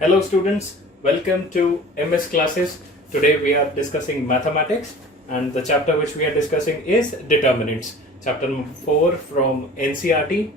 Hello students, welcome to MS classes. Today we are discussing mathematics and the chapter which we are discussing is determinants. Chapter number 4 from NCERT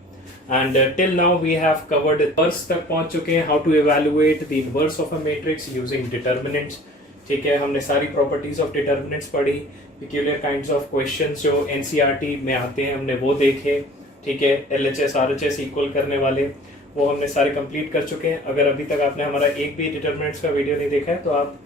and till now we have covered inverse तक पहुंच चुके हैं, how to evaluate the inverse of a matrix using determinants. ठीक है, हमने सारी properties of determinants पढ़ी, peculiar kinds of questions जो NCERT में आते हैं हमने वो देखे. ठीक है, LHS RHS इक्वल करने वाले वो हमने सारे कंप्लीट कर चुके हैं. अगर अभी तक आपने हमारा एक भी डिटरमिनेंट्स का वीडियो नहीं देखा है तो आप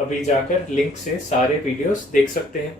अभी जाकर लिंक से सारे वीडियोस देख सकते हैं.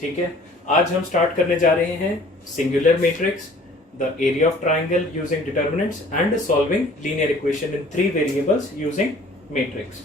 ठीक है, आज हम स्टार्ट करने जा रहे हैं singular matrix, the area of triangle using determinants and solving linear equation in 3 variables using matrix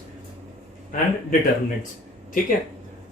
and determinants. ठीक है,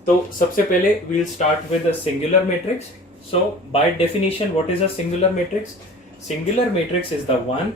तो सबसे पहले we will start with a singular matrix. So by definition what is a singular matrix? Singular matrix is the one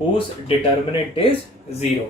whose determinant is 0.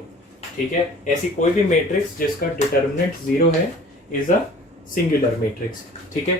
ठीक है, ऐसी कोई भी मैट्रिक्स जिसका डिटर्मिनेंट 0 है इज अ सिंगुलर मैट्रिक्स. ठीक है,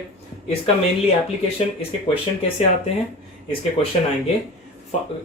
इसका मेनली एप्लीकेशन, इसके क्वेश्चन कैसे आते हैं? इसके क्वेश्चन आएंगे,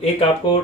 एक आपको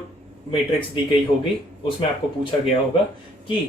मैट्रिक्स दी गई होगी, उसमें आपको पूछा गया होगा कि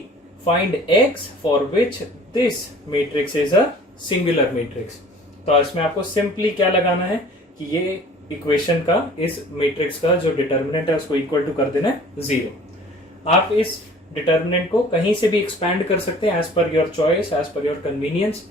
find x for which this matrix is a singular matrix. तो इसमें आपको सिंपली क्या लगाना है कि ये इक्वेशन का, इस मैट्रिक्स का जो डिटर्मिनेंट है उसको इक्वल टू कर देना है 0. आप इस डिटर्मिनेंट को कहीं से भी एक्सपैंड कर सकते हैं as per your choice, as per your convenience.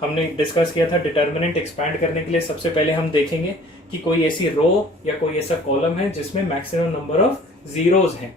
हमने डिस्कस किया था डिटर्मिनेंट एक्सपैंड करने के लिए सबसे पहले हम देखेंगे कि कोई ऐसी रो या कोई ऐसा कॉलम है जिसमें मैक्सिमम नंबर ऑफ जीरोस हैं.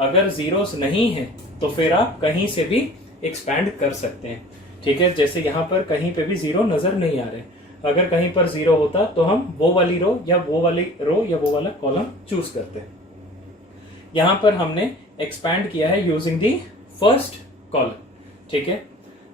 अगर जीरोस नहीं है तो फिर आप कहीं से भी एक्सपैंड कर सकते हैं. ठीक है, जैसे यहां पर कहीं पे भी जीरो नजर नहीं आ रहे. अगर कहीं पर जीरो होता तो हम वो वाली रो या वो वाला कॉलम चूज करते हैं. यहां पर हमने एक्सपैंड किया है यूजिंग दी फर्स्ट कॉलम. ठीक है,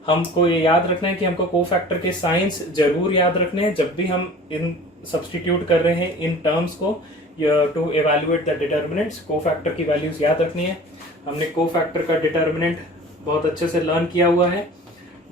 हमको ये याद रखना है कि हमको कोफैक्टर के साइंस जरूर याद रखने हैं जब भी हम इन सब्स्टिट्यूट कर रहे हैं इन टर्म्स को to evaluate the determinants. Cofactor की वैल्यूज याद रखनी है. हमने कोफैक्टर का डिटर्मिनेंट बहुत अच्छे से लर्न किया हुआ है.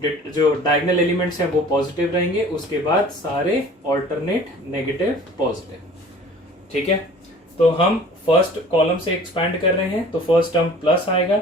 जो डायगोनल एलिमेंट्स हैं वो पॉजिटिव रहेंगे, उसके बाद सारे ऑल्टरनेट नेगेटिव पॉजिटिव. ठीक है, तो हम फर्स्ट कॉलम से एक्सपैंड कर रहे हैं तो फर्स्ट टर्म प्लस आएगा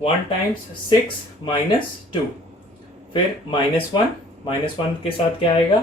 1 टाइम्स 6 माइनस 2, फिर -1 के साथ क्या आएगा?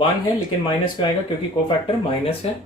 1 है लेकिन माइनस क्यों आएगा? क्योंकि कोफैक्टर माइनस है.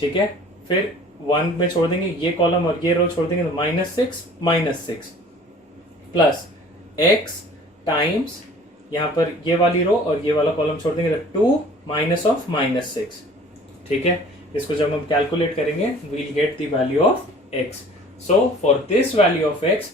ठीक है, फिर 1 में छोड़ देंगे ये कॉलम और ये रो छोड़ देंगे तो -6 प्लस x टाइम्स यहां पर ये वाली रो और ये वाला कॉलम छोड़ देंगे तो 2 माइनस ऑफ -6. ठीक है, इसको जब हम कैलकुलेट करेंगे we'll get the value of x. So for this value of x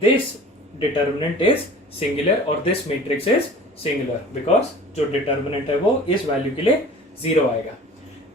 this determinant is singular और this matrix is singular because जो डिटर्मिनेंट है वो इस वैल्यू के लिए 0 आएगा.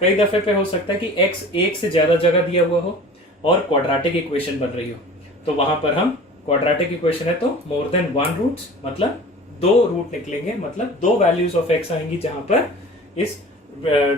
कई दफे पे हो सकता है कि x एक से ज्यादा जगह दिया हुआ हो और क्वाड्रेटिक इक्वेशन बन रही हो, तो वहां पर हम क्वाड्रेटिक इक्वेशन है तो मोर देन 1 रूट्स मतलब 2 रूट निकलेंगे, मतलब 2 वैल्यूज ऑफ x आएंगी जहां पर इस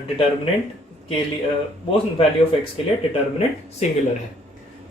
डिटर्मिनेंट के लिए वो वैल्यू ऑफ x के लिए डिटर्मिनेंट सिंगुलर है.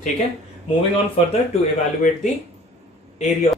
ठीक है, moving on further to evaluate the area.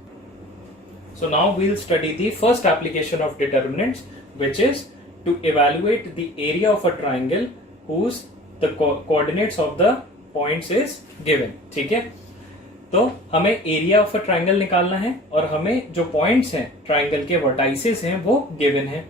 So now we will study the first application of determinants which is to evaluate the area of a triangle whose the coordinates of the points is given. ठीक है, तो हमें area of a triangle निकालना है और हमें जो points हैं ट्राइंगल के वर्टाइसेस हैं वो गिवन है.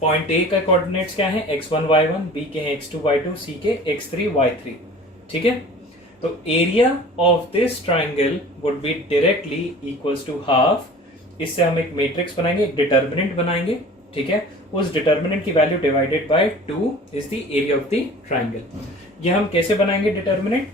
पॉइंट ए का कोऑर्डिनेट्स क्या है? x1 y1, बी के हैं x2 y2, सी के x3 y3. ठीक है, तो area of this triangle would be directly equals to half. इससे हम एक मैट्रिक्स बनाएंगे, एक डिटर्मिनेंट बनाएंगे. ठीक है, उस डिटर्मिनेंट की value divided by 2 is the area of the triangle. ये हम कैसे बनाएंगे डिटर्मिनेंट?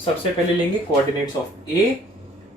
सबसे पहले लेंगे coordinates of A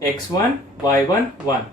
x1 y1 1,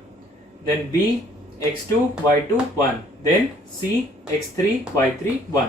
then B x2 y2 1, then C x3 y3 1.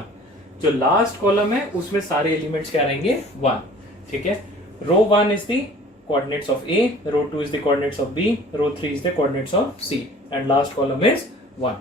जो लास्ट कॉलम है उसमें सारे एलिमेंट्स क्या रहेंगे? 1. ठीक है, row 1 is the coordinates of A, row 2 is the coordinates of B, row 3 is the coordinates of C and last column is 1.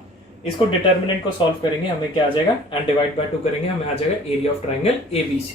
इसको determinant को सॉल्व करेंगे, हमें क्या आ जाएगा? एंड डिवाइड बाय 2 करेंगे, हमें आ जाएगा एरिया ऑफ ट्राइंगल ABC.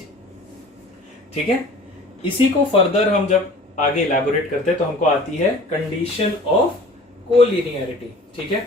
ठीक है, इसी को फर्दर हम जब आगे इलैबोरेट करते हैं तो हमको आती है कंडीशन ऑफ कोलिनियरिटी. ठीक है,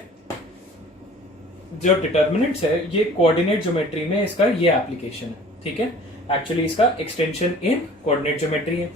जो डिटर्मिनेंट्स है ये कोऑर्डिनेट ज्योमेट्री में इसका ये एप्लीकेशन है. ठीक है, एक्चुअली इसका एक्सटेंशन इन कोऑर्डिनेट ज्योमेट्री है.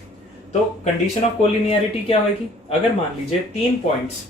तो कंडीशन ऑफ कोलिनियरिटी क्या होगी, अगर मान लीजिए 3 पॉइंट्स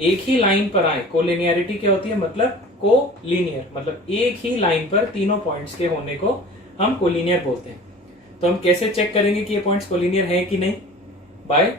एक ही लाइन पर आए, कोलिनियरिटी क्या होती है, मतलब कोलिनियर, मतलब एक ही लाइन पर तीनों पॉइंट्स के होने को हम कोलिनियर बोलते हैं। तो हम कैसे चेक करेंगे कि ये पॉइंट्स कोलिनियर है कि नहीं, by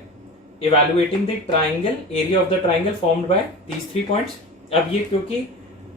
evaluating the triangle, area of the triangle formed by these 3 points. अब ये क्योंकि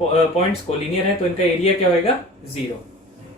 पॉइंट्स कोलिनियर है तो इनका एरिया क्या होगा, 0।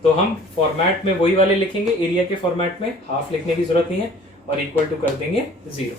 तो हम फॉर्मेट में वही वाले लिखेंगे, एरिया के फॉर्मेट में हाफ लिखने की जरूरत नहीं है और इक्वल टू कर देंगे 0।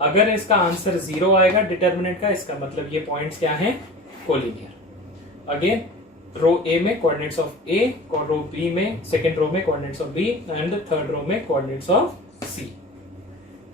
अगर इसका आंसर 0 आएगा डिटर्मिनेंट का, इसका मतलब ये पॉइंट्स क्या हैं, कोलिनियर। अगेन रो ए में coordinates of A, row B में, सेकेंड रो में coordinates of B and third row में कोऑर्डिनेट्स ऑफ सी।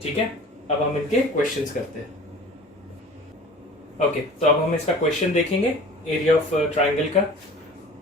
ठीक है, अब हम इनके क्वेश्चंस करते हैं। ओके, तो अब हम इसका क्वेश्चन देखेंगे एरिया ऑफ ट्राइंगल का।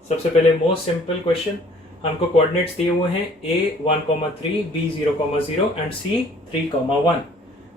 सबसे पहले मोस्ट सिंपल क्वेश्चन, हमको कोऑर्डिनेट्स दिए हुए हैं a 1,3, b 0,0 एंड c 3,1।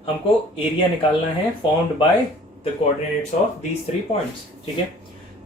हमको एरिया निकालना है formed by the coordinates of these 3 points. ठीक है,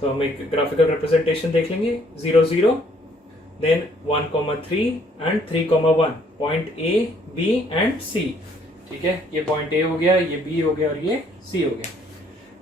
तो हम एक ग्राफिकल रिप्रेजेंटेशन देख लेंगे, 0 0 then 1,3 and 3,1, point a b and c। ठीक है, ये पॉइंट a हो गया, ये b हो गया और ये c हो गया।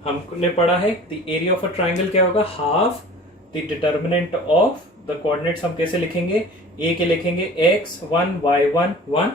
हमने पढ़ा है the area of a triangle क्या होगा, half the determinant of the coordinates. हम कैसे लिखेंगे, a के लिखेंगे x1 y1 1,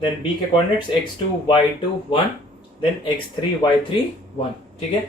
देन b के coordinates x2 y2 1, then x3 y3 1। ठीक है,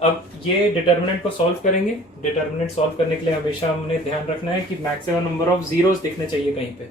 अब ये डिटर्मिनेंट को सॉल्व करेंगे। डिटर्मिनेंट सॉल्व करने के लिए हमेशा हमने ध्यान रखना है कि मैक्सिमम नंबर ऑफ जीरोस दिखने चाहिए कहीं पे,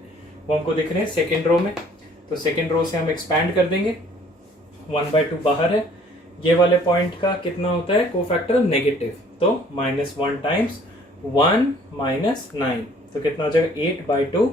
वो हमको दिख रहे हैं सेकेंड रो में। तो सेकेंड रो से हम एक्सपैंड कर देंगे, 1/2 बाहर है, ये वाले पॉइंट का कितना होता है कोफैक्टर, नेगेटिव, तो -1 टाइम्स 1 - 9, तो कितना हो जाएगा 8/2।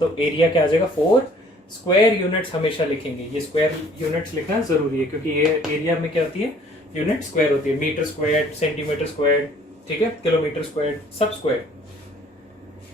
तो एरिया क्या आ जाएगा 4। स्क्वायर यूनिट्स हमेशा लिखेंगे, ये स्क्वायर यूनिट्स लिखना जरूरी है क्योंकि ये एरिया में क्या होती है, यूनिट स्क्वायर होती है, मीटर स्क्वायर, सेंटीमीटर स्क्वायर, ठीक है, किलोमीटर स्क्वायर, सब स्क्वायर।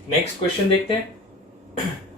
नेक्स्ट क्वेश्चन देखते हैं।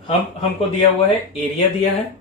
हमको दिया हुआ है, एरिया दिया है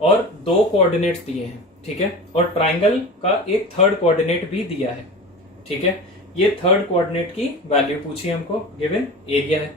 और 2 कोऑर्डिनेट्स दिए हैं। ठीक है, और ट्राइंगल का एक थर्ड कोऑर्डिनेट भी दिया है। ठीक है, ये थर्ड कोऑर्डिनेट की वैल्यू पूछी हमको, गिवन एरिया है,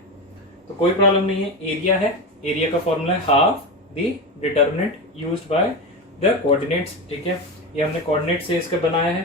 तो कोई प्रॉब्लम नहीं है, एरिया है। एरिया का फॉर्मूला है half the determinant used by the coordinates. ठीक है, ये हमने कोऑर्डिनेट से इसके बनाया है,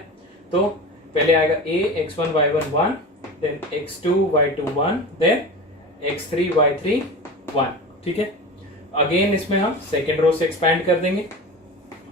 तो पहले आएगा a x1 y1 1, then x2 y2 1, then x3 y3 1। ठीक है, अगेन इसमें हम सेकेंड रो से एक्सपैंड कर देंगे,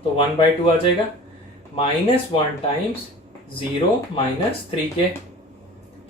तो 1/2 आ जाएगा, -1 टाइम्स 0 - 3k।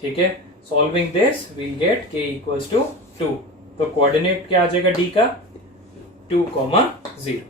ठीक है, solving this we'll get k equals to 2। तो कोऑर्डिनेट क्या आ जाएगा d का, 2,0।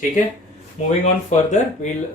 ठीक है, moving on further we'll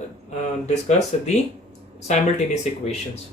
discuss the simultaneous equations.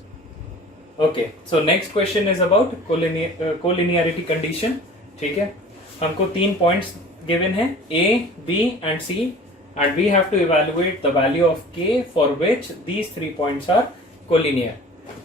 Okay, so next question is about collinearity condition. ठीक है, हमको 3 पॉइंट्स गिवन है a, b and c, and we have to evaluate the value of k for which these 3 points are collinear।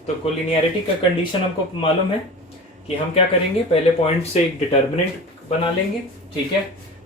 तो collinearity का condition हमको मालूम है कि हम क्या करेंगे, पहले पॉइंट से एक डिटर्मिनेंट बना लेंगे। ठीक है,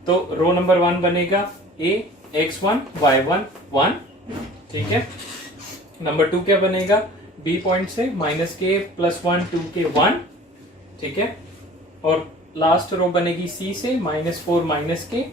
तो रो नंबर 1 बनेगा a x1 y1 1। ठीक है, नंबर 2 क्या बनेगा, b पॉइंट से -k +1 2k 1। ठीक है, और लास्ट रो बनेगी c से -4 - k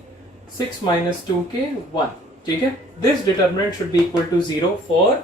6 - 2k 1। ठीक है, this determinant should be equal to 0 for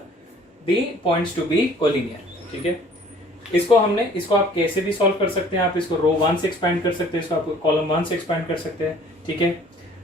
the points to be collinear. ठीक है, इसको आप कैसे भी सॉल्व कर सकते हैं, आप इसको रो 1 से एक्सपैंड कर सकते हैं, इसको आप कॉलम 1 से एक्सपैंड कर सकते हैं। ठीक है,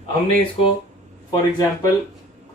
हमने इसको फॉर एग्जांपल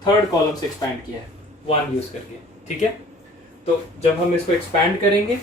थर्ड कॉलम से एक्सपैंड किया है 1 यूज करके। ठीक है, तो जब हम इसको एक्सपैंड करेंगे,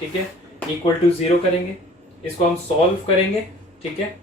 ठीक है, इक्वल टू 0 करेंगे, इसको हम सॉल्व करेंगे। ठीक है,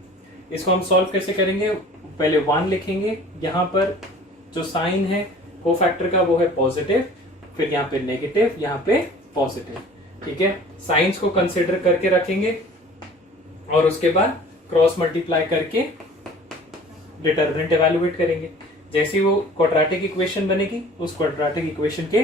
इसको हम सॉल्व कैसे करेंगे, पहले 1 लिखेंगे, यहाँ पर जो साइन है कोफैक्टर का वो है पॉजिटिव, फिर यहाँ पे नेगेटिव, यहाँ पे पॉजिटिव। ठीक है, साइंस को कंसिडर करके रखेंगे और उसके बाद क्रॉस मल्टीप्लाई करके डिटर्मिनेंट एवेल्युएट करेंगे। जैसे वो क्वाड्रेटिक इक्वेशन बनेगी, उस क्वाड्रेटिक इक्वेशन के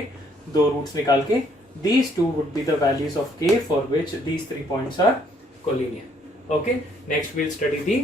2 रूट्स निकाल के these 2 would be the values of k for which these 3 points are collinear। Okay, next we'll study the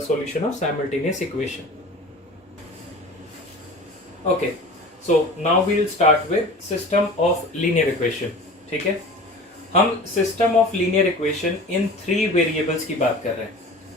solution of simultaneous equation। Okay, so now we'll start with system of linear equation। ठीक है, हम system of linear equation in 3 variables की बात कर रहे हैं।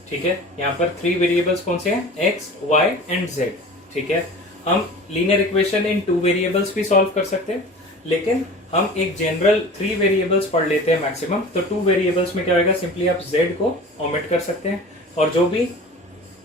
ठीक है। यहाँ पर 3 वेरिएबल्स कौन से हैं, एक्स, वाई एंड जेड। ठीक है, हम लीनियर इक्वेशन इन 2 वेरिएबल्स भी सॉल्व कर सकते हैं, लेकिन हम एक जनरल 3 वेरिएबल्स पढ़ लेते हैं मैक्सिमम। तो 2 वेरिएबल्स में क्या होगा, सिंपली आप z को ओमिट कर सकते हैं, और जो भी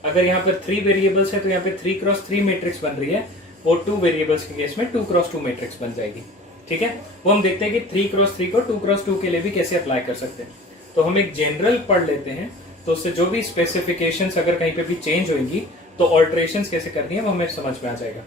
अगर यहाँ पर 3 वेरिएबल्स है तो यहाँ पे 3x3 मैट्रिक्स बन रही है, वो 2 वेरिएबल्स के केस में 2x2 मैट्रिक्स बन जाएगी। ठीक है, वो हम देखते हैं कि 3x3 को 2x2 के लिए भी कैसे अप्लाई कर सकते हैं। तो हम एक जनरल पढ़ लेते हैं, तो उससे जो भी स्पेसिफिकेशंस अगर कहीं पे भी चेंज होंगी तो ऑल्टरेशंस कैसे करनी है वो हमें समझ में आ जाएगा।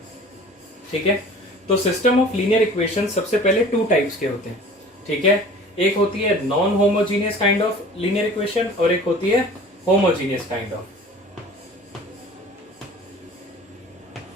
ठीक है, तो सिस्टम ऑफ लीनियर इक्वेशन सबसे पहले 2 टाइप्स के होते हैं। ठीक है, एक होती है non homogeneous kind of linear equation और एक होती है होमोजीनियस काइंड ऑफ।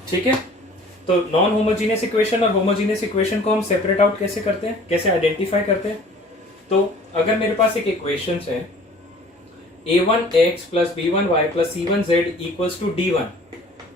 ठीक है, तो नॉन होमोजीनियस इक्वेशन और होमोजीनियस इक्वेशन को हम सेपरेट आउट कैसे करते हैं, कैसे आइडेंटिफाई करते हैं। तो अगर मेरे पास एक इक्वेशन है a1x plus b1y plus c1z equals to d1,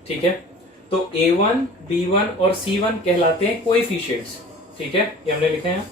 ठीक है, तो a1, b1 और c1 कहलाते हैं कोएफिशिएंट्स। ठीक है, ये हमने लिखा है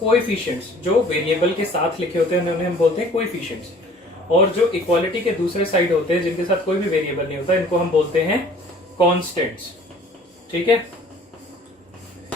कोएफिशिएंट्स, जो वेरिएबल के साथ लिखे होते हैं उन्हें हम बोलते हैं कोएफिशिएंट्स। और जो इक्वालिटी के दूसरे साइड होते हैं जिनके साथ कोई भी वेरिएबल नहीं होता, इनको हम बोलते हैं कांस्टेंट्स। ठीक है,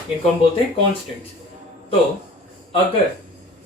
इनको हम बोलते हैं कांस्टेंट्स। तो अगर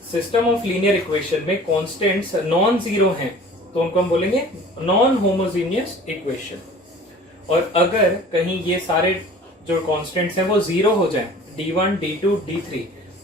सिस्टम ऑफ लीनियर इक्वेशन में कांस्टेंट्स नॉन जीरो हैं तो उनको हम बोलेंगे नॉन होमोजीनियस इक्वेशन। और अगर कहीं ये सारे जो कांस्टेंट्स हैं वो जीरो हो जाएं, d1, d2, d3,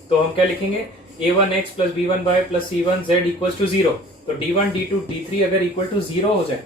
तो हम क्या लिखेंगे, a1x plus b1y plus c1z equal to 0। तो d1, d2, d3 अगर इक्वल टू 0 हो जाए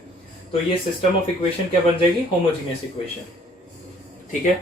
तो ये सिस्टम ऑफ इक्वेशन क्या बन जाएगी, होमोजीनियस इक्वेशन। ठीक है,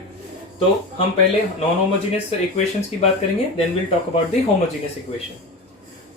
तो हम पहले नॉन होमोजीनियस इक्वेशंस की बात करेंगे, then will talk about the homogeneous equation.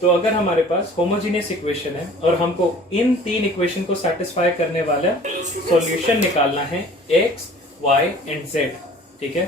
तो अगर हमारे पास होमोजीनियस इक्वेशन है और हमको इन 3 इक्वेशन को सेटिस्फाई करने वाला सॉल्यूशन निकालना है x, y एंड z। ठीक है,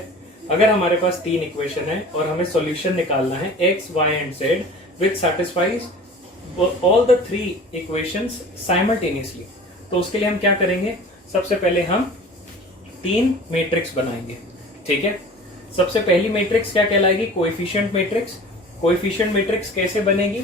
अगर हमारे पास 3 इक्वेशन है और हमें सॉल्यूशन निकालना है x, y and z which satisfies all the 3 equations simultaneously, तो उसके लिए हम क्या करेंगे, सबसे पहले हम 3 मैट्रिक्स बनाएंगे। ठीक है, सबसे पहली मैट्रिक्स क्या कहलाएगी, कोएफिशिएंट मैट्रिक्स। कोएफिशिएंट मैट्रिक्स कैसे बनेगी,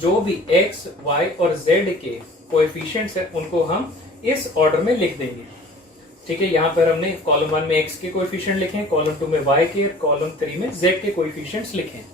जो भी x, y और z के कोएफिशिएंट्स है उनको हम इस ऑर्डर में लिख देंगे। ठीक है, यहाँ पर हमने कॉलम 1 में x के कोएफिशिएंट लिखे हैं, कॉलम 2 में y के और कॉलम 3 में z के कोएफिशिएंट्स लिखे हैं,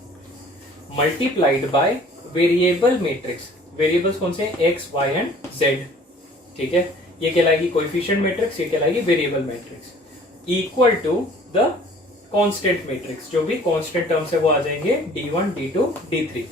multiplied by variable matrix. Variables कौन से हैं, x, y एंड z। ठीक है, ये कहलाएगी कोएफिशिएंट मैट्रिक्स, ये कहलाएगी variable matrix, equal to the constant matrix. जो भी कांस्टेंट टर्म्स है वो आ जाएंगे d1, d2, d3।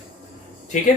ठीक है,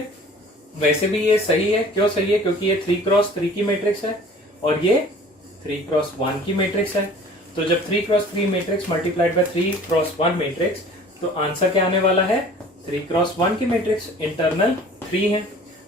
वैसे भी ये सही है, क्यों सही है, क्योंकि ये 3x3 की मैट्रिक्स है और ये 3x1 की मैट्रिक्स है। तो जब 3x3 matrix multiplied by 3x1 matrix, तो आंसर क्या आने वाला है, 3x1 की मैट्रिक्स, इंटरनल 3 है।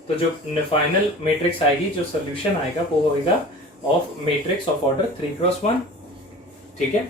तो जो फाइनल मैट्रिक्स आएगी, जो सोल्यूशन आएगा वो होगा of matrix of order 3x1। ठीक है,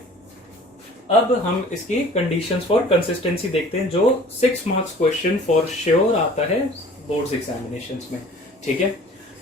अब हम इसकी कंडीशंस फॉर कंसिस्टेंसी देखते हैं, जो 6 मार्क्स क्वेश्चन फॉर श्योर आता है बोर्ड्स एग्जामिनेशंस में। ठीक है,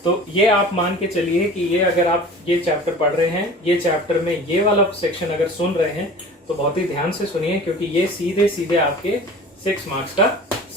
तो ये आप मान के चलिए कि ये अगर आप ये चैप्टर पढ़ रहे हैं, ये चैप्टर में ये वाला सेक्शन अगर सुन रहे हैं तो बहुत ही ध्यान से सुनिए, क्योंकि ये सीधे सीधे आपके 6 मार्क्स का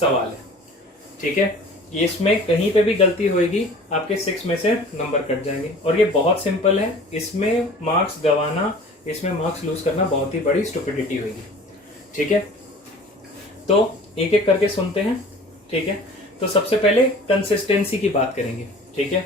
सवाल है। ठीक है, इसमें कहीं पे भी गलती होगी आपके 6 में से नंबर कट जाएंगे, और ये बहुत सिंपल है। इसमें मार्क्स गंवाना, इसमें मार्क्स लूज करना बहुत ही बड़ी स्टुपिडिटी होगी। ठीक है, तो एक एक करके सुनते हैं। ठीक है, तो सबसे पहले कंसिस्टेंसी की बात करेंगे। ठीक है,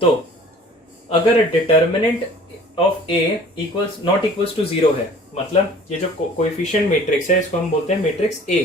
तो अगर determinant of a equals not equals to 0 है, मतलब ये जो कोएफिशिएंट मैट्रिक्स है इसको हम बोलते हैं मैट्रिक्स a,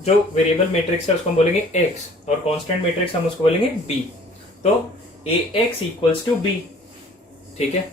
जो वेरिएबल मैट्रिक्स है उसको हम बोलेंगे x, और कांस्टेंट मैट्रिक्स हम उसको बोलेंगे b। तो ax इक्वल्स टू b। ठीक है,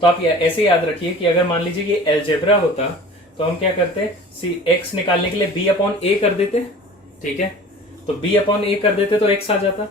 तो आप ऐसे याद रखिए कि अगर मान लीजिए कि एलजेब्रा होता तो हम क्या करते, x निकालने के लिए b अपॉन a कर देते। ठीक है, तो b अपॉन a कर देते तो x आ जाता।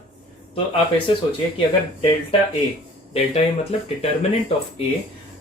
तो आप ऐसे सोचिए कि अगर डेल्टा a मतलब determinant of a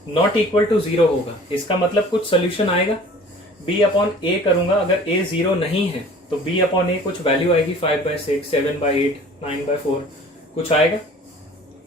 not equal to 0 होगा, इसका मतलब कुछ सोल्यूशन आएगा। b अपॉन a करूंगा, अगर a 0 नहीं है तो b अपॉन a कुछ वैल्यू आएगी, 5/6, 7/8, 9/4 कुछ आएगा।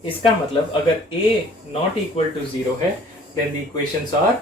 इसका मतलब अगर a नॉट इक्वल टू 0 है then the equations are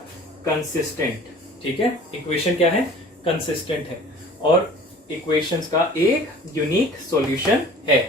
consistent. ठीक है, इक्वेशन क्या है, कंसिस्टेंट है, और इक्वेशंस का एक यूनिक सॉल्यूशन है।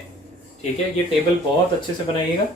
ठीक है, ये टेबल बहुत अच्छे से बनाइएगा।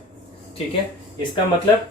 ठीक है, इसका मतलब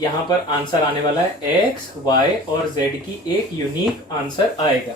यहां पर आंसर आने वाला है एक्स, वाई और जेड की एक यूनिक आंसर आएगा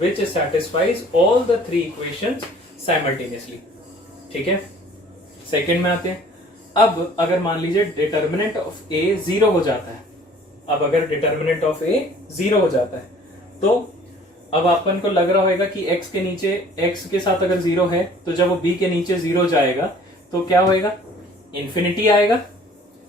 विच satisfies all the three equations simultaneously. ठीक है, सेकंड में आते हैं। अब अगर मान लीजिए डिटर्मिनेंट ऑफ ए 0 हो जाता है, अब अगर डिटर्मिनेंट ऑफ ए 0 हो जाता है तो अब अपन को लग रहा होगा कि x के नीचे, x के साथ अगर 0 है तो जब वो b के नीचे 0 जाएगा तो क्या होएगा, इंफिनिटी आएगा।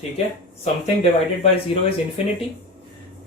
ठीक है, something divided by 0 is infinity.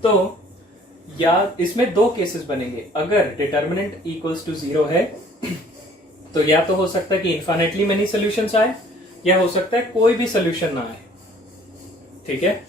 तो या इसमें दो केसेस बनेंगे, अगर डिटर्मिनेंट इक्वल्स टू 0 है तो या तो हो सकता है कि इन्फाइनेटली मेनी सॉल्यूशंस आए, या हो सकता है कोई भी सॉल्यूशन ना आए। ठीक है,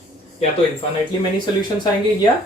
या तो इन्फाइनेटली मेनी सॉल्यूशंस आएंगे या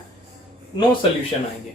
नो सॉल्यूशन आएंगे।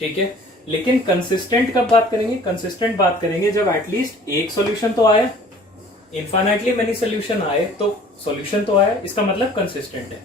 ठीक है, लेकिन कंसिस्टेंट कब बात करेंगे, कंसिस्टेंट बात करेंगे जब एटलीस्ट एक सॉल्यूशन तो आया। इन्फाइनेटली मेनी सॉल्यूशन आए तो सॉल्यूशन तो आया, इसका मतलब कंसिस्टेंट है।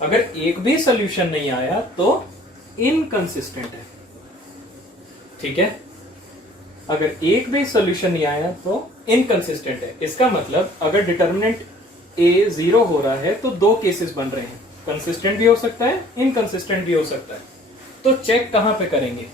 अगर एक भी सॉल्यूशन नहीं आया तो इनकंसिस्टेंट है। ठीक है, अगर एक भी सॉल्यूशन नहीं आया तो इनकंसिस्टेंट है। इसका मतलब अगर डिटर्मिनेंट ए 0 हो रहा है तो दो केसेस बन रहे हैं, कंसिस्टेंट भी हो सकता है, इनकंसिस्टेंट भी हो सकता है। तो चेक कहां पे करेंगे,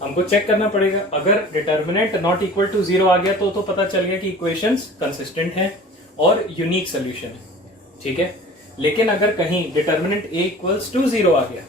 हमको चेक करना पड़ेगा। अगर डिटर्मिनेंट नॉट इक्वल टू 0 आ गया तो पता चल गया कि इक्वेशंस कंसिस्टेंट हैं और यूनिक सॉल्यूशन है। ठीक है, लेकिन अगर कहीं डिटर्मिनेंट ए इक्वल्स टू 0 आ गया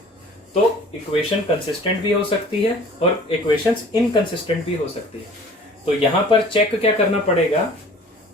तो इक्वेशन कंसिस्टेंट भी हो सकती है और इक्वेशंस इनकंसिस्टेंट भी हो सकती है। तो यहां पर चेक क्या करना पड़ेगा,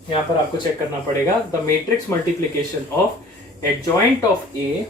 यहां पर आपको चेक करना पड़ेगा the matrix multiplication of adjoint of A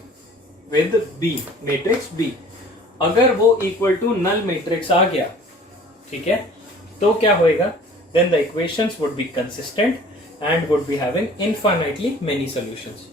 with B, matrix B. अगर वो इक्वल टू नल मैट्रिक्स आ गया, ठीक है, तो क्या होएगा, then the equations would be consistent and would be having infinitely many solutions.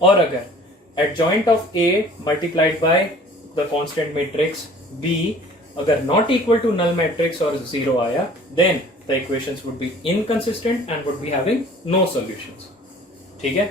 और अगर adjoint of A multiplied by the constant matrix B अगर not equal to null matrix और 0 आया, then the equations would be inconsistent and would be having no solutions. ठीक है,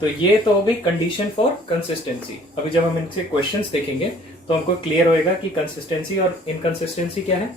तो ये तो हो गई कंडीशन फॉर कंसिस्टेंसी। अभी जब हम इनसे क्वेश्चंस देखेंगे तो हमको क्लियर होएगा कि कंसिस्टेंसी और इनकंसिस्टेंसी क्या है।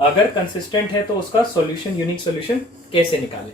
अगर कंसिस्टेंट है तो उसका सॉल्यूशन, यूनिक सॉल्यूशन कैसे निकालें,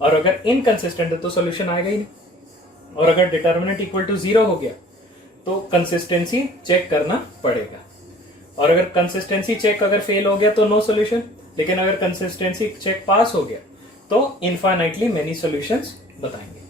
और अगर इनकंसिस्टेंट है तो सॉल्यूशन आएगा ही नहीं। और अगर डिटर्मिनेंट इक्वल टू 0 हो गया तो कंसिस्टेंसी चेक करना पड़ेगा, और अगर कंसिस्टेंसी चेक अगर फेल हो गया तो नो सॉल्यूशन, लेकिन अगर कंसिस्टेंसी चेक पास हो गया तो इनफाइनाइटली मेनी सॉल्यूशंस बताएंगे।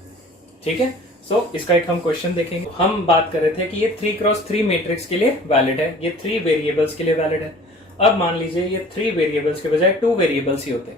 ठीक है, सो इसका एक हम क्वेश्चन देखेंगे। हम बात कर रहे थे कि ये 3x3 मैट्रिक्स के लिए वैलिड है, ये 3 वेरिएबल्स के लिए वैलिड है। अब मान लीजिए ये 3 वेरिएबल्स के बजाय 2 वेरिएबल्स ही होते,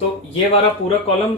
तो ये वाला पूरा कॉलम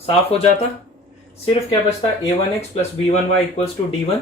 साफ हो जाता, सिर्फ क्या बचता, a1x plus b1y equals to d1,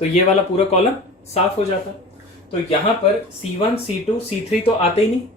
तो ये वाला पूरा कॉलम साफ हो जाता। तो यहां पर c1, c2, c3 तो आते ही नहीं,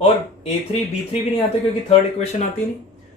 और a3, b3 भी नहीं आते क्योंकि थर्ड इक्वेशन आती नहीं।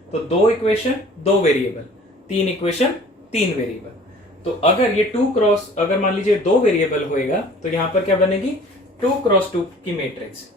तो 2 इक्वेशन 2 वेरिएबल, 3 इक्वेशन 3 वेरिएबल। तो अगर ये 2x, अगर मान लीजिए 2 वेरिएबल होएगा तो यहां पर क्या बनेगी, 2x2 की मैट्रिक्स।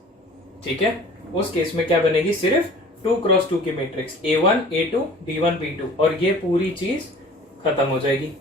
ठीक है, उस केस में क्या बनेगी, सिर्फ 2x2 की matrix, a1, a2, b1, b2, और ये पूरी चीज खत्म हो जाएगी।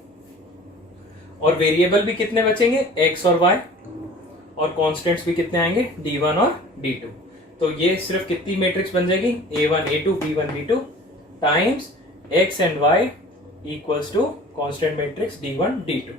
और वेरिएबल भी कितने बचेंगे, x और y, और कॉन्स्टेंट्स भी कितने आएंगे, d1 और d2। तो ये सिर्फ कितनी मैट्रिक्स बन जाएगी, a1, a2, b1, b2 times x and y equals to constant matrix d1, d2।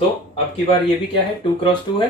तो अब की बार ये भी क्या है, 2x2 है,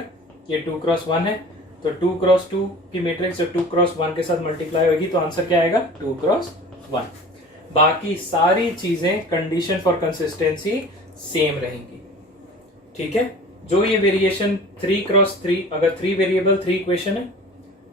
ये 2x1 है, तो 2x2 की मैट्रिक्स जब 2x1 के साथ मल्टीप्लाई होगी तो आंसर क्या आएगा, 2x1। बाकी सारी चीजें कंडीशन फॉर कंसिस्टेंसी सेम रहेंगी। ठीक है, जो ये वेरिएशन 3x3, अगर 3 वेरिएबल 3 इक्वेशन है,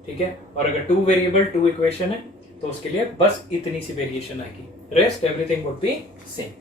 ठीक है, और अगर 2 वेरिएबल 2 इक्वेशन है तो उसके लिए बस इतनी सी वेरिएशन आएगी, rest everything would be same.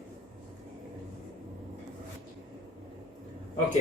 Okay,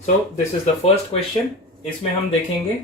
so this is the first question. इसमें हम देखेंगे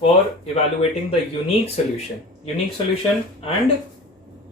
for evaluating the unique solution, unique solution, and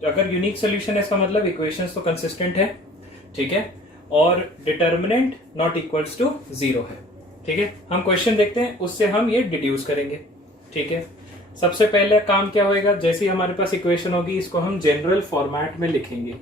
अगर यूनिक सॉल्यूशन है इसका मतलब इक्वेशंस तो कंसिस्टेंट है, ठीक है, और डिटर्मिनेंट नॉट इक्वल्स टू 0 है। ठीक है, हम क्वेश्चन देखते हैं, उससे हम ये डिड्यूस करेंगे। ठीक है, सबसे पहले काम क्या होएगा, जैसे ही हमारे पास इक्वेशन होगी इसको हम जनरल फॉर्मेट में लिखेंगे,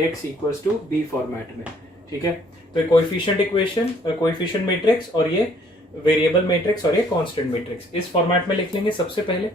ax equals to b format में। ठीक है, तो कोएफिशिएंट इक्वेशन, कोएफिशिएंट मैट्रिक्स, और ये वेरिएबल मैट्रिक्स, और ये कांस्टेंट मैट्रिक्स, इस फॉर्मेट में लिख लेंगे सबसे पहले।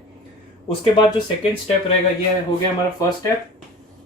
उसके बाद जो सेकंड स्टेप रहेगा, ये हो गया हमारा फर्स्ट स्टेप,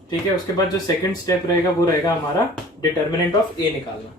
ठीक है। उसके बाद जो सेकंड स्टेप रहेगा वो रहेगा हमारा डिटर्मिनेंट ऑफ ए निकालना।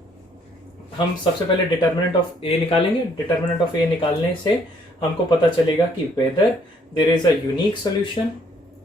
हम सबसे पहले डिटर्मिनेंट ऑफ ए निकालेंगे। डिटर्मिनेंट ऑफ ए निकालने से हमको पता चलेगा कि whether there is a unique solution,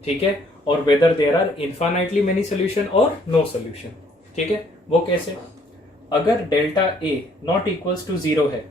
ठीक है, और whether there are infinitely many solution और नो सोल्यूशन, ठीक है। वो कैसे? अगर delta A not equals to zero है,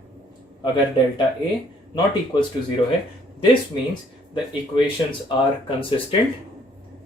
अगर delta A not equals to zero है, this means the equations are consistent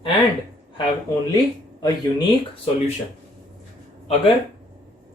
and have only a unique solution. अगर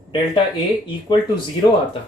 delta A equal to zero आता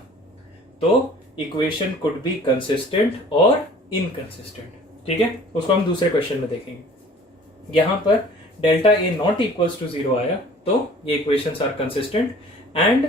तो इक्वेशन कुड बी कंसिस्टेंट और inconsistent, ठीक है। उसको हम दूसरे क्वेश्चन में देखेंगे। यहां पर delta A not equals to zero आया तो ये equations are consistent and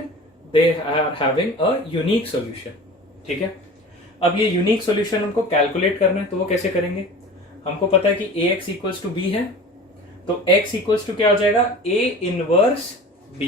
they are having a unique solution, ठीक है। अब ये यूनिक सॉल्यूशन हमको कैलकुलेट करना है, तो वो कैसे करेंगे? हमको पता है कि A X equals to B है, तो x इक्वल्स टू क्या हो जाएगा? a inverse b।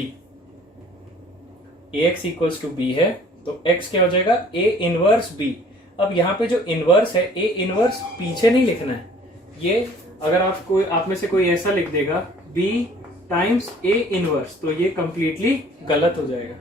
ax equals to b है तो x क्या हो जाएगा? a inverse b। अब यहां पे जो इनवर्स है, a इनवर्स पीछे नहीं लिखना है, ये अगर आप में से कोई ऐसा लिख देगा b टाइम्स a इनवर्स, तो ये कंप्लीटली गलत हो जाएगा,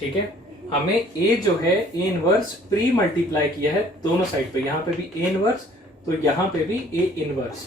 ठीक है। हमें a जो है a इनवर्स प्री मल्टीप्लाई किया है दोनों साइड पे, यहां पे भी a इनवर्स तो यहां पे भी a इनवर्स,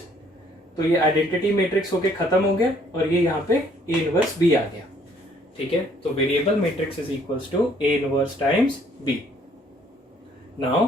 तो ये आइडेंटिटी मैट्रिक्स होके खत्म हो गया और ये यहाँ पे ए इनवर्स बी आ गया, ठीक है। तो variable matrix is equals to A inverse times B. Now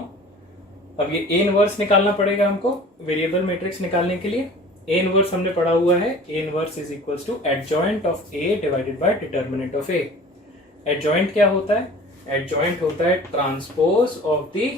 अब ये ए इनवर्स निकालना पड़ेगा हमको वेरिएबल मैट्रिक्स निकालने के लिए। ए इनवर्स हमने पढ़ा हुआ है, A inverse is equals to adjoint of A divided by determinant of A. Adjoint क्या होता है? एडजॉइंट होता है ट्रांसपोज ऑफ द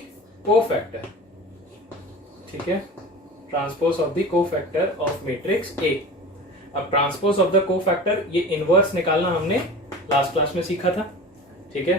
कोफैक्टर, ठीक है, transpose of the cofactor of matrix A. अब ट्रांसपोज ऑफ द कोफैक्टर, ये इनवर्स निकालना हमने लास्ट क्लास में सीखा था, ठीक है।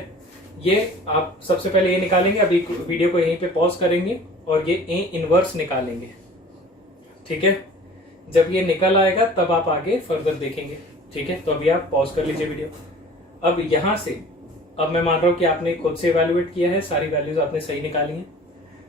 ये आप सबसे पहले ये निकालेंगे, अभी वीडियो को यहीं पे पॉज करेंगे और ये ए इनवर्स निकालेंगे, ठीक है। जब ये निकल आएगा तब आप आगे फर्दर देखेंगे, ठीक है। तो अभी आप पॉज कर लीजिए वीडियो। अब यहां से, अब मैं मान रहा हूं कि आपने खुद से इवेलुएट किया है, सारी वैल्यूज आपने सही निकाली है,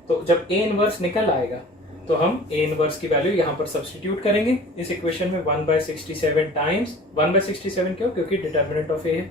तो जब ए इनवर्स निकल आएगा तो हम ए इनवर्स की वैल्यू यहां पर सब्स्टिट्यूट करेंगे इस इक्वेशन में 1/67 टाइम्स 1/67 क्यों? क्योंकि डिटर्मिनेंट ऑफ ए है,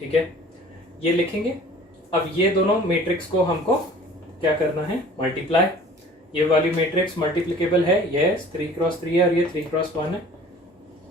ठीक है, ये लिखेंगे। अब ये दोनों मैट्रिक्स को हमको क्या करना है? मल्टीप्लाई। ये वाली मैट्रिक्स मल्टीप्लिकेबल है, यस, 3x3 है और ये 3x1 है,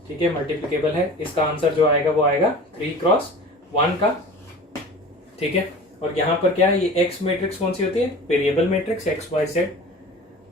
ठीक है, मल्टीप्लिकेबल है। इसका आंसर जो आएगा वो आएगा 3x1 का, ठीक है। और यहां पर क्या है? ये एक्स मैट्रिक्स कौन सी होती है? Variable matrix XYZ।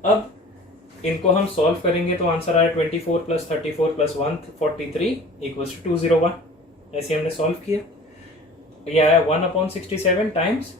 अब इनको हम सॉल्व करेंगे तो आंसर आया 24 + 34 + 143 = 201। ऐसे हमने सॉल्व किया, ये आया 1/67 टाइम्स,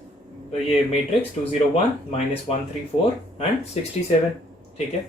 तो ये मैट्रिक्स 201 - 134 एंड 67, ठीक है।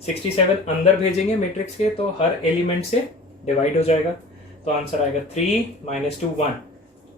67 अंदर भेजेंगे मैट्रिक्स के तो हर एलिमेंट से डिवाइड हो जाएगा, तो आंसर आएगा 3 - 2 1।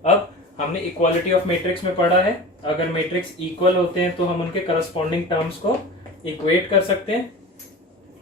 अब हमने इक्वालिटी ऑफ मैट्रिक्स में पढ़ा है, अगर मैट्रिक्स इक्वल होते हैं तो हम उनके करस्पॉन्डिंग टर्म्स को इक्वेट कर सकते हैं।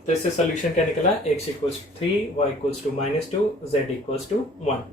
तो इससे सोल्यूशन क्या निकला? x = 3, y = -2, z = 1।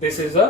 This is a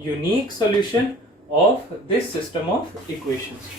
unique solution of this system of equations,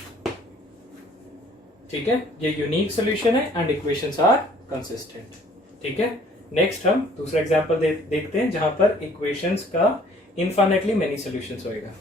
ठीक है। ये यूनिक सोल्यूशन है एंड इक्वेशंस आर कंसिस्टेंट, ठीक है। नेक्स्ट हम दूसरा एग्जांपल देखते हैं जहां पर इक्वेशंस का इनफाइनाइटली मेनी सॉल्यूशंस होएगा।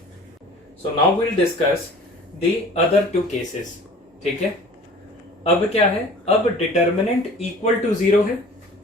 So now we will discuss the other 2 cases, ठीक है। अब क्या है? अब डिटर्मिनेंट इक्वल टू 0 है,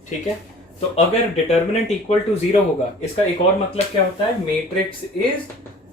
ठीक है। तो अगर डिटर्मिनेंट इक्वल टू 0 होगा, इसका एक और मतलब क्या होता है? Matrix is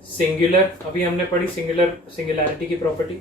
singular. अभी हमने पढ़ी सिंगुलैरिटी की प्रॉपर्टी,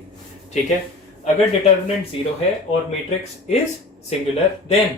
ठीक है। अगर डिटर्मिनेंट 0 है और matrix is singular, then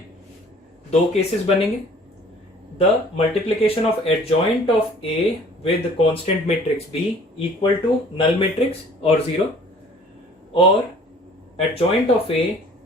2 cases बनेंगे। The multiplication of adjoint of A with constant matrix B equal to null matrix और 0, और adjoint of A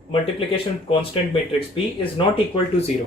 multiplication constant matrix B is not equal to 0,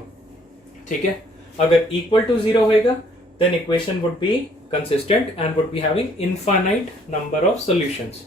ठीक है। अगर equal to 0 होएगा then equation would be consistent and would be having infinite number of solutions,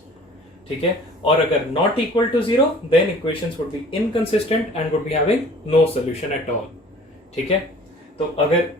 ठीक है। और अगर not equal to 0 then equations would be inconsistent and would be having no solution at all, ठीक है। तो अगर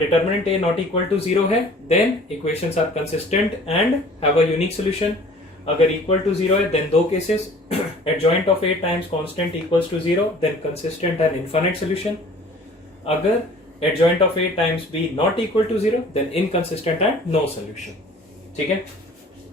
determinant A not equal to 0 है then equations are consistent and have a unique solution। अगर इक्वल टू 0 है then 2 cases, adjoint of A times constant equals to 0, then consistent and infinite solution. अगर adjoint of A times B not equal to 0 then inconsistent and no solution. ठीक है,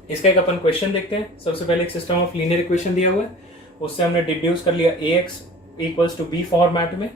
इसका एक अपन question देखते हैं। सबसे पहले एक सिस्टम ऑफ लीनियर इक्वेशन दिया हुआ है, उससे हमने डिड्यूस कर लिया A X equals to B format में।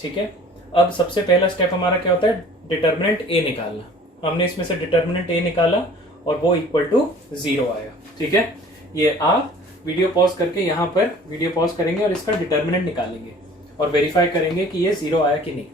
ठीक है, अब सबसे पहला स्टेप हमारा क्या होता है, डिटर्मिनेंट ए निकालना। हमने इसमें से डिटर्मिनेंट ए निकाला और वो इक्वल टू 0 आया। ठीक है, ये आप वीडियो पॉज करके यहाँ पर वीडियो पॉज करेंगे और इसका डिटर्मिनेंट निकालेंगे और वेरीफाई करेंगे कि ये 0 आया कि नहीं।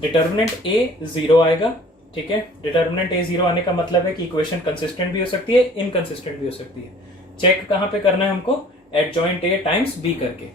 डिटर्मिनेंट ए 0 आएगा। ठीक है, डिटर्मिनेंट ए 0 आने का मतलब है कि इक्वेशन कंसिस्टेंट भी हो सकती है, इनकंसिस्टेंट भी हो सकती है। चेक कहां पे करना है हमको, एडजॉइंट ए टाइम्स बी करके।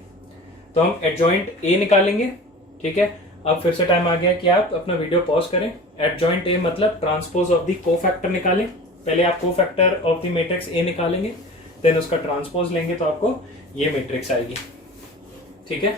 तो हम एडजॉइंट ए निकालेंगे। ठीक है, अब फिर से टाइम आ गया कि आप अपना वीडियो पॉज करें। एडजॉइंट ए मतलब ट्रांसपोज ऑफ द कोफैक्टर निकालें। पहले आप cofactor of the matrix A निकालेंगे, देन उसका ट्रांसपोज लेंगे तो आपको ये मैट्रिक्स आएगी। ठीक है,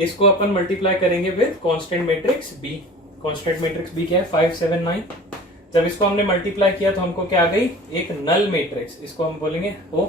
इसको अपन मल्टीप्लाई करेंगे with constant matrix B. Constant matrix B क्या है, 5 7 9। जब इसको हमने मल्टीप्लाई किया तो हमको क्या आ गई, एक नल मैट्रिक्स। इसको हम बोलेंगे ओ,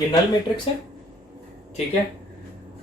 ये नल मैट्रिक्स है। ठीक है,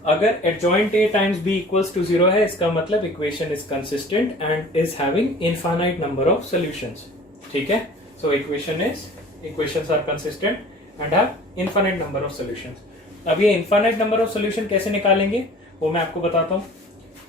अगर adjoint A times B equals to 0 है, इसका मतलब equation is consistent and is having infinite number of solutions. ठीक है, so equations are consistent and have infinite number of solutions. अब ये इनफाइनाइट नंबर ऑफ सॉल्यूशन कैसे निकालेंगे वो मैं आपको बताता हूं।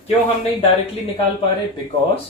क्यों हम नहीं डायरेक्टली निकाल पा रहे, because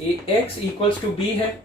x equals to B है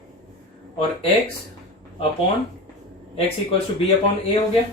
और x equals to B upon A हो गया।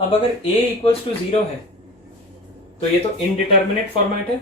अब अगर a इक्वल्स टू 0 है तो ये तो इनडिटर्मिनेट फॉर्मेट है।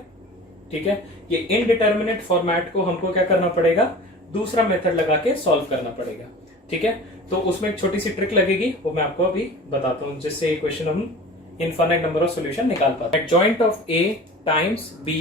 ठीक है, ये इनडिटर्मिनेट फॉर्मेट को हमको क्या करना पड़ेगा, दूसरा मेथड लगा के सॉल्व करना पड़ेगा। ठीक है, तो उसमें एक छोटी सी ट्रिक लगेगी, वो मैं आपको अभी बताता हूं, जिससे इक्वेशन हम इनफाइनाइट नंबर ऑफ सॉल्यूशन निकाल पाते हैं। Adjoint of a times b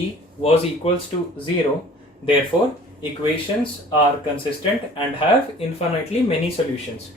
was equals to 0, therefore equations are consistent and have infinitely many solutions।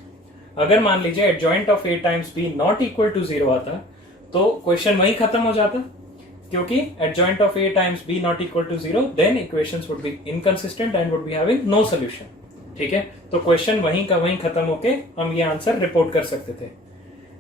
अगर मान लीजिए adjoint of a times b not equal to 0 आता तो क्वेश्चन वहीं खत्म हो जाता, क्योंकि adjoint of a times b not equal to 0 then equations would be inconsistent and would be having no solution। ठीक है, तो क्वेश्चन वहीं का वहीं खत्म होके हम ये आंसर रिपोर्ट कर सकते थे।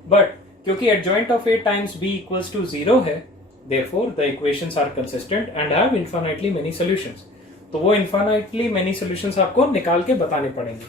बट क्योंकि adjoint of a times b equals to 0 है, therefore the equations are consistent and have infinitely many solutions। तो वो infinitely many solutions आपको निकाल के बताने पड़ेंगे।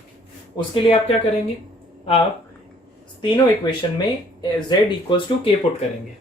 उसके लिए आप क्या करेंगे, आप तीनों इक्वेशन में z equals to k put करेंगे।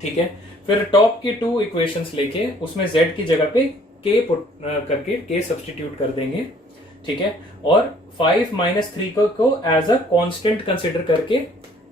ठीक है, फिर टॉप की 2 इक्वेशंस लेके उसमें z की जगह पे k पुट करके k सब्सटीट्यूट कर देंगे। ठीक है, और 5 - 3 को एज अ कांस्टेंट कंसिडर करके,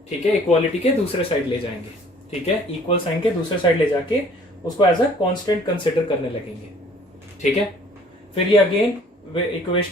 ठीक है, इक्वालिटी के दूसरे साइड ले जाएंगे। ठीक है, इक्वल साइन के दूसरे साइड ले जाके उसको एज अ कांस्टेंट कंसिडर करने लगेंगे। ठीक है, फिर ये again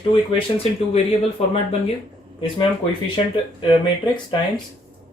2 equations in 2 variable format बन गया। इसमें हम coefficient matrix times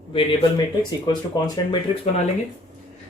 variable matrix equals to constant matrix बना लेंगे।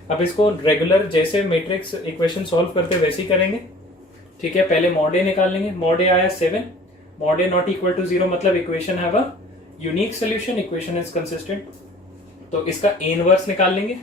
अब इसको रेगुलर जैसे मैट्रिक्स इक्वेशन सॉल्व करते वैसे ही करेंगे। ठीक है, पहले मॉड ए निकाल लेंगे। मॉड ए आया 7, mod A not equal to 0 मतलब equation have a unique solution, equation is consistent. तो इसका इनवर्स निकाल लेंगे।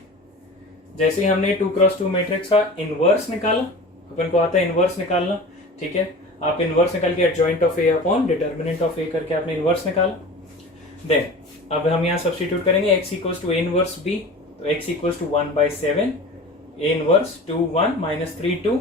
जैसे ही हमने 2x2 मैट्रिक्स का इनवर्स निकाला, अपन को आता है इनवर्स निकालना। ठीक है, आप इनवर्स निकाल के adjoint of A upon determinant of A करके आपने इनवर्स निकाला। देन अब हम यहाँ सब्स्टिट्यूट करेंगे x equals to a inverse b, तो x equals to 1/7 a inverse 2 1 - 3 2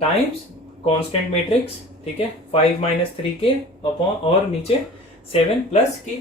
times constant matrix. ठीक है, 5 - 3 के अपॉन और नीचे 7 प्लस के।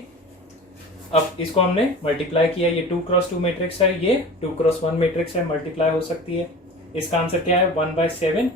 अब इसको हमने मल्टीप्लाई किया, ये 2x2 मैट्रिक्स है, ये 2x1 मैट्रिक्स है, मल्टीप्लाई हो सकती है। इसका आंसर क्या है, 1/7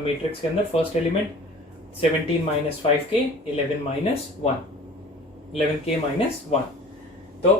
मैट्रिक्स के अंदर फर्स्ट एलिमेंट 17 - 5k 11k -1। तो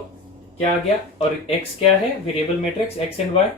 क्या आ गया, और x क्या है, variable matrix x and y,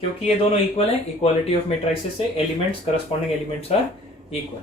क्योंकि ये दोनों इक्वल है, इक्वालिटी ऑफ मैट्रिसेस से elements corresponding elements are equal.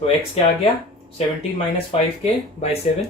तो x क्या आ गया, 17 - 5k by 7,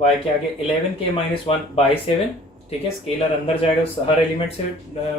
y क्या आ गया 11k - 1/7। ठीक है, स्केलर अंदर जाएगा, हर एलिमेंट से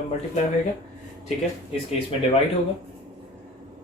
मल्टीप्लाई होगा। ठीक है, इस केस में डिवाइड होगा।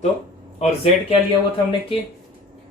तो और z क्या लिया हुआ था हमने k,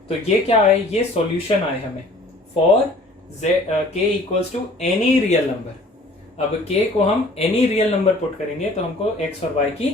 तो ये क्या आए, ये सॉल्यूशन आए हमें for k equals to any real number. अब k को हम एनी रियल नंबर पुट करेंगे तो हमको x और y की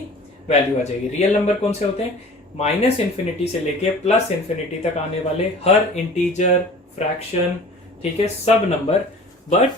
वैल्यू आ जाएगी। रियल नंबर कौन से होते हैं, -∞ से लेके +∞ तक आने वाले हर इंटीजर, फ्रैक्शन, ठीक है, सब नंबर, बट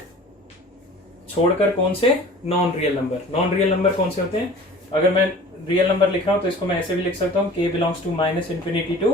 छोड़कर कौन से, non real number. Non real number कौन से होते हैं, अगर मैं रियल नंबर लिख रहा हूं तो इसको मैं ऐसे भी लिख सकता हूं k belongs to minus infinity to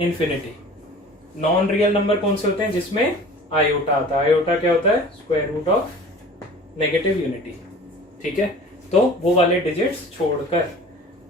infinity. Non real number कौन से होते हैं? जिसमें आयोटा आता है। आयोटा क्या होता है? Square root of negative unity. ठीक है, तो वो वाले डिजिट्स छोड़कर,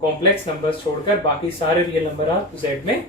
कॉम्प्लेक्स नंबर्स छोड़कर बाकी सारे रियल नंबर आप z में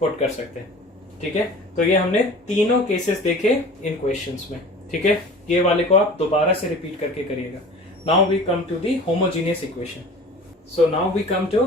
पुट कर सकते हैं। ठीक है, तो ये हमने तीनों केसेस देखे इन क्वेश्चंस में। ठीक है, ये वाले को आप दोबारा से रिपीट करके करिएगा। Now we come to the homogeneous equation. So now we come to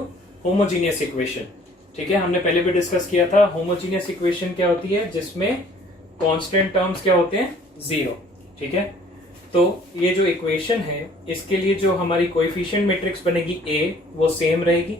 homogeneous equation. ठीक है, हमने पहले भी डिस्कस किया था होमोजीनियस इक्वेशन क्या होती है, जिसमें कांस्टेंट टर्म्स क्या होते हैं? जीरो। ठीक है, तो ये जो इक्वेशन है इसके लिए जो हमारी कोएफिशिएंट मैट्रिक्स बनेगी a वो सेम रहेगी,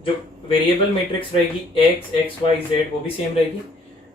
जो वेरिएबल मैट्रिक्स रहेगी x, x, y, z वो भी सेम रहेगी,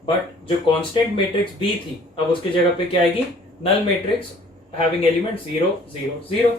बट जो कांस्टेंट मैट्रिक्स b थी अब उसकी जगह पे क्या आएगी? Null matrix having element 0, 0, 0।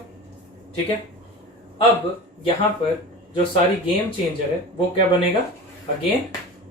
ठीक है, अब यहां पर जो सारी गेम चेंजर है वो क्या बनेगा? Again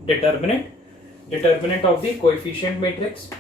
determinant of the coefficient matrix.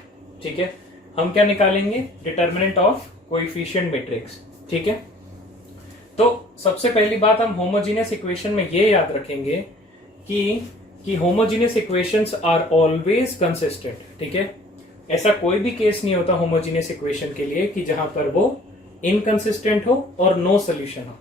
ठीक है, हम क्या निकालेंगे? Determinant of coefficient matrix. ठीक है, तो सबसे पहली बात हम होमोजीनियस इक्वेशन में ये याद रखेंगे कि homogeneous equations are always consistent. ठीक है, ऐसा कोई भी केस नहीं होता होमोजीनियस इक्वेशन के लिए कि जहां पर वो इनकंसिस्टेंट हो और नो सोल्यूशन हो।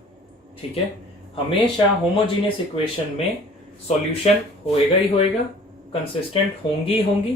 ठीक है, हमेशा होमोजीनियस इक्वेशन में सॉल्यूशन होएगा ही होएगा, कंसिस्टेंट होंगी।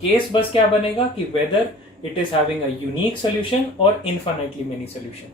केस बस क्या बनेगा कि weather it is having a unique solution और इनफाइनाइटली मेनी सोल्यूशन।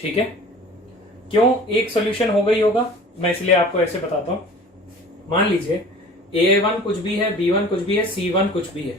ठीक है, क्यों एक सोल्यूशन होगा ही होगा? मैं इसलिए आपको ऐसे बताता हूं। मान लीजिए a1 कुछ भी है, b1 कुछ भी है, c1 कुछ भी है।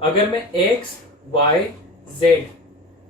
अगर मैं x, y, z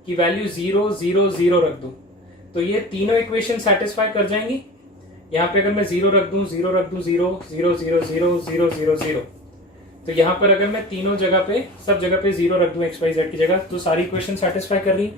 की वैल्यू 0, 0, 0 रख दूं तो ये तीनों इक्वेशन सेटिस्फाई कर जाएंगी। यहां पे अगर मैं 0 रख दूं, 0 रख दूं, 0, 0, 0, 0, 0, 0, 0, तो यहां पर अगर मैं तीनों जगह पे, सब जगह पे 0 रख दूं x, y, z की जगह, तो सारी इक्वेशन सेटिस्फाई कर रही।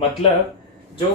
मतलब जो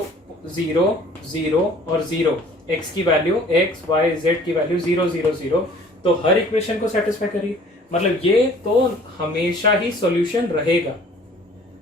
0, 0 और 0 x की वैल्यू, x, y, z की वैल्यू 0, 0, 0, तो हर इक्वेशन को सेटिस्फाई करिए। मतलब ये तो हमेशा ही सॉल्यूशन रहेगा,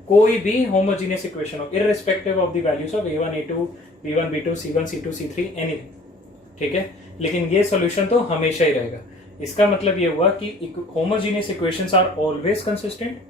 कोई भी होमोजीनियस इक्वेशन हो, irrespective of the values of a1, a2, b1, b2, c1, c2, c3, anything. ठीक है, लेकिन ये सॉल्यूशन तो हमेशा ही रहेगा। इसका मतलब ये हुआ कि homogeneous equations are always consistent,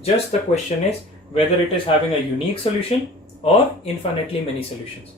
just the question is whether it is having a unique solution और इनफाइनाइटली मेनी सॉल्यूशंस।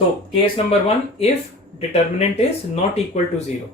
तो case number 1, if determinant is not equal to 0।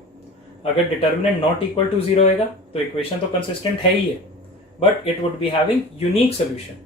अगर डिटर्मिनेंट नॉट इक्वल टू 0 होगा तो equation तो consistent है ही है, but it would be having unique solution.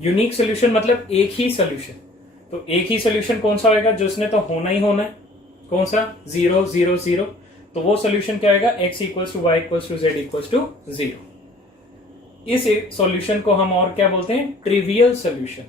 Unique solution मतलब एक ही सोल्यूशन। तो एक ही सोल्यूशन कौन सा होगा? जो उसने तो होना ही होना है। कौन सा? 0, 0, 0। तो वो सोल्यूशन क्या होगा? x equals to Y equals to Z equals to 0। इस सॉल्यूशन को हम और क्या बोलते हैं? Trivial solution.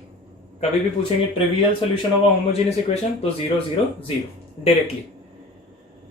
कभी भी पूछेंगे trivial solution of a homogeneous equation तो 0, 0, 0 डायरेक्टली।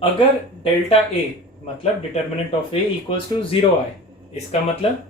अगर डेल्टा a मतलब determinant of a equals to 0 आए, इसका मतलब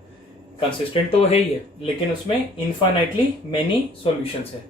कंसिस्टेंट तो है ही है, लेकिन उसमें इनफाइनाइटली मेनी सॉल्यूशंस है।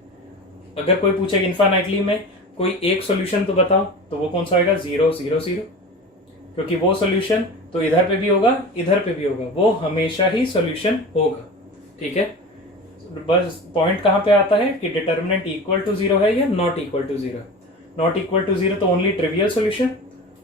अगर कोई पूछे इनफाइनाइटली में कोई एक सॉल्यूशन तो बताओ, तो वो कौन सा होगा? 0, 0, 0, क्योंकि वो सॉल्यूशन तो इधर पे भी होगा, इधर पे भी होगा, वो हमेशा ही सॉल्यूशन होगा। ठीक है, बस पॉइंट कहां पे आता है कि डिटर्मिनेंट इक्वल टू 0 है या not equal to 0। Not equal to 0 तो ओनली ट्रिवियल सॉल्यूशन,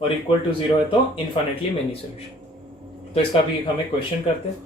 और इक्वल टू 0 है तो इनफाइनाइटली मेनी सॉल्यूशन। तो इसका भी हमें क्वेश्चन करते हैं।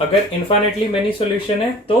अगर इनफाइनाइटली मेनी सॉल्यूशन है तो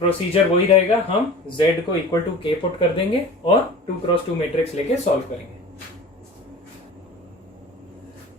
प्रोसीजर वही रहेगा, हम z को इक्वल टू k पुट कर देंगे और 2x2 मैट्रिक्स लेके सॉल्व करेंगे।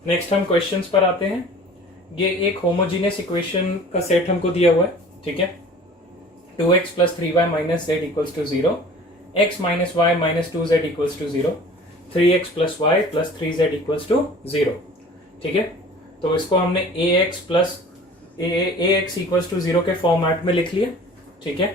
नेक्स्ट हम क्वेश्चंस पर आते हैं। ये एक होमोजीनियस इक्वेशन का सेट हमको दिया हुआ है। ठीक है, 2x plus 3y minus z equals to 0, x minus y minus 2z equals to 0, 3x plus y plus 3z equals to 0। ठीक है, तो इसको हमने ax plus ax equals to 0 के फॉर्मेट में लिख लिया। ठीक है,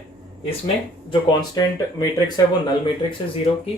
इसमें जो कांस्टेंट मैट्रिक्स है वो नल मैट्रिक्स है 0 की।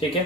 ठीक है,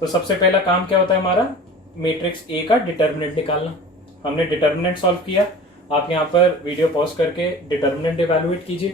तो सबसे पहला काम क्या होता है हमारा? मैट्रिक्स ए का डिटर्मिनेंट निकालना। हमने डिटर्मिनेंट सॉल्व किया। आप यहां पर वीडियो पॉज करके डिटर्मिनेंट इवैल्यूएट कीजिए।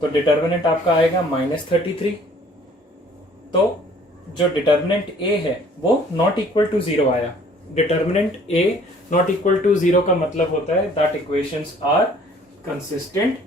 तो डिटर्मिनेंट आपका आएगा -33। तो जो डिटर्मिनेंट ए है वो नॉट इक्वल टू 0 आया। Determinant A not equal to 0 का मतलब होता है that equations are consistent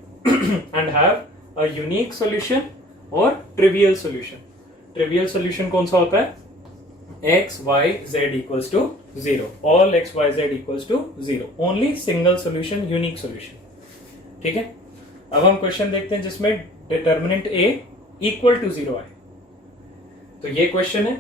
and have a unique solution और ट्रिवियल सॉल्यूशन। ट्रिवियल सॉल्यूशन कौन सा होता है? X Y Z equals to zero, all X Y Z equals to zero, only single solution, unique solution. ठीक है, अब हम question देखते हैं जिसमें determinant A equal to zero आए। तो ये क्वेश्चन है,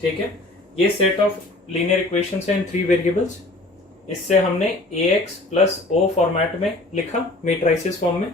ठीक है, ये सेट ऑफ लीनियर इक्वेशंस है इन 3 वेरिएबल्स। इससे हमने ax प्लस o फॉर्मेट में लिखा, मैट्रिसेस फॉर्म में।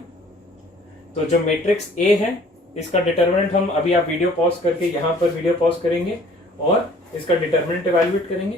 तो जो मैट्रिक्स A है इसका डिटर्मिनेंट हम अभी, आप वीडियो पॉज करके यहां पर वीडियो पॉज करेंगे और इसका डिटर्मिनेंट इवैल्यूएट करेंगे,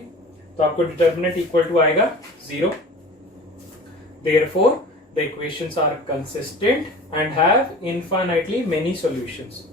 तो आपको डिटर्मिनेंट इक्वल टू आएगा 0। Therefore the equations are consistent and have infinitely many solutions.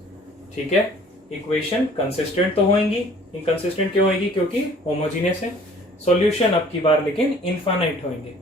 ठीक है, इक्वेशन कंसिस्टेंट तो होंगी, इनकंसिस्टेंट क्यों होगी? क्योंकि होमोजीनियस है। सॉल्यूशन अब की बार लेकिन इनफाइनाइट होंगे।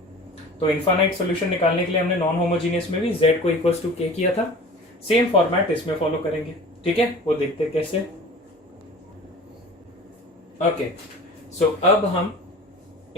तो इनफाइनाइट सॉल्यूशन निकालने के लिए हमने नॉन होमोजीनियस में भी z को इक्वल्स टू k किया था। सेम फॉर्मेट इसमें फॉलो करेंगे। ठीक है, वो देखते हैं कैसे। ओके, सो अब हम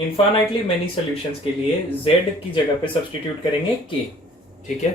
इनफाइनाइटली मेनी सॉल्यूशंस के लिए z की जगह पे सब्स्टिट्यूट करेंगे k। ठीक है,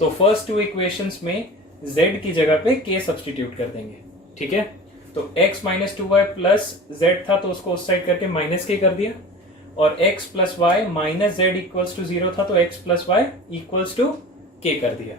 तो फर्स्ट 2 इक्वेशंस में z की जगह पे k सब्स्टिट्यूट कर देंगे। ठीक है, तो x minus 2y plus Z था तो उसको उस साइड करके माइनस के कर दिया, और x plus Y minus Z equals to 0 था तो x plus Y equals to k कर दिया।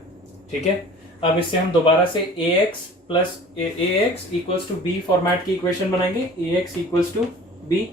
ठीक है, अब इससे हम दोबारा से ax plus ax equals to b format की इक्वेशन बनाएंगे, ax इक्वल्स टू b।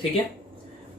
ठीक है,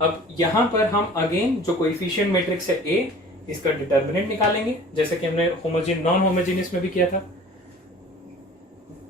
अब यहां पर हम अगेन जो कोएफिशिएंट मैट्रिक्स है a, इसका डिटर्मिनेंट निकालेंगे, जैसे कि हमने नॉन होमोजेनियस में भी किया था।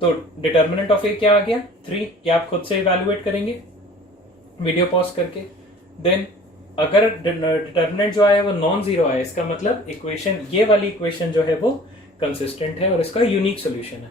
तो डिटर्मिनेंट ऑफ ए क्या आ गया? 3। क्या आप खुद से इवैल्यूएट करेंगे वीडियो पॉज करके। देन अगर डिटर्मिनेंट जो आया वो नॉन जीरो आया, इसका मतलब इक्वेशन, ये वाली इक्वेशन जो है वो कंसिस्टेंट है और इसका यूनिक सॉल्यूशन है।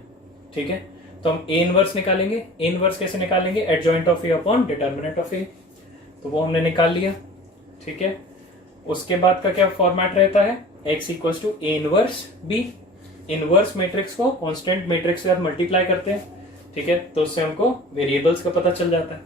ठीक है, तो हम ए इनवर्स निकालेंगे। ए इनवर्स कैसे निकालेंगे? Adjoint of A upon determinant of A, तो वो हमने निकाल लिया। ठीक है, उसके बाद का क्या फॉर्मेट रहता है? x equals to A inverse B. Inverse matrix को कांस्टेंट मैट्रिक्स के साथ मल्टीप्लाई करते हैं। ठीक है, तो उससे हमको वेरिएबल्स का पता चल जाता है।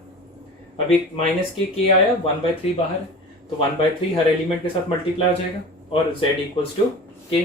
अभी माइनस के आया, 1/3 बाहर है, तो 1/3 हर एलिमेंट के साथ मल्टीप्लाई हो जाएगा, और z equals to k,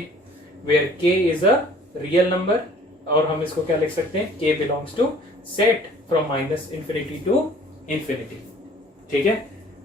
where k is a real number, और हम इसको क्या लिख सकते हैं? k belongs to set from minus infinity to infinity. ठीक है,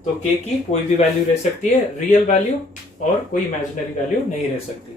तो k की कोई भी वैल्यू रह सकती है, रियल वैल्यू, और कोई इमेजिनरी वैल्यू नहीं रह सकती।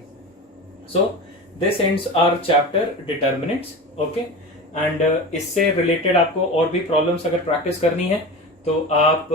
So this ends our chapter determinants. Okay, and इससे रिलेटेड आपको और भी प्रॉब्लम्स अगर प्रैक्टिस करनी है तो आप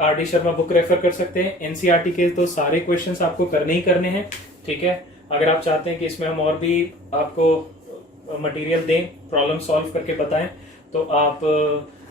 R D Sharma book refer कर सकते हैं। एनसीईआरटी के तो सारे क्वेश्चंस आपको करने ही करने हैं। ठीक है, अगर आप चाहते हैं कि इसमें हम और भी आपको मटेरियल दें, प्रॉब्लम सॉल्व करके बताएं, तो आप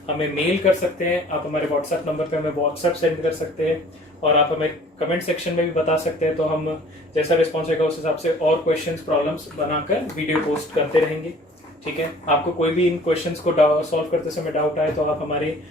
हमें मेल कर सकते हैं, आप हमारे व्हाट्सएप नंबर पे हमें व्हाट्सएप सेंड कर सकते हैं, और आप हमें कमेंट सेक्शन में भी बता सकते हैं। तो हम जैसा रिस्पॉन्स रहेगा उस हिसाब से और क्वेश्चंस, प्रॉब्लम्स बनाकर वीडियो पोस्ट करते रहेंगे। ठीक है, आपको कोई भी इन क्वेश्चंस को सॉल्व करते समय डाउट आए तो आप हमारे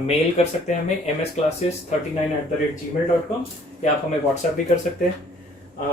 मेल कर सकते हैं हमें msclasses39@gmail.com, या आप हमें व्हाट्सएप भी कर सकते हैं।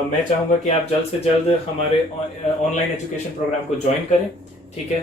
मैं चाहूंगा कि आप जल्द से जल्द हमारे ऑनलाइन एजुकेशन प्रोग्राम को ज्वाइन करें। ठीक है,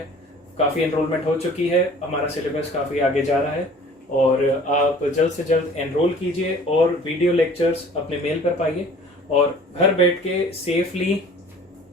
काफी एनरोलमेंट हो चुकी है, हमारा सिलेबस काफी आगे जा रहा है, और आप जल्द से जल्द एनरोल कीजिए और वीडियो लेक्चर्स अपने मेल पर पाइए, और घर बैठ के सेफली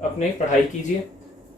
अपने पढ़ाई कीजिए।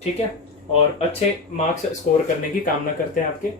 ठीक है, और अच्छे मार्क्स स्कोर करने की कामना करते हैं आपके।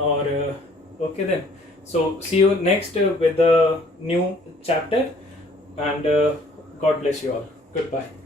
और okay then, so see you next with the new chapter, and God bless you all. Good bye.